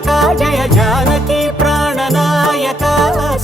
తారక జయ జానకి ప్రాణనాయక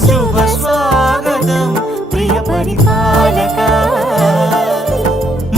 శుభ స్వాగతం ప్రియ పరిపాలక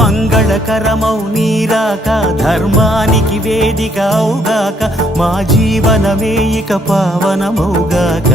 మంగళకరమౌ నీరాక ధర్మానికి వేదిక అవుగాక మా జీవనమే ఇక పావనమౌగాక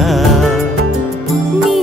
నీ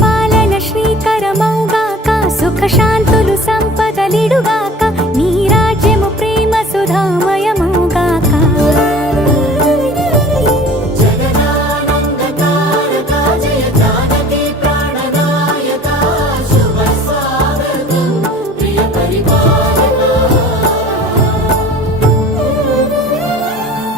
పాలన శ్రీకరమౌగాక సుఖ శాంతులు సంపదలిడుగా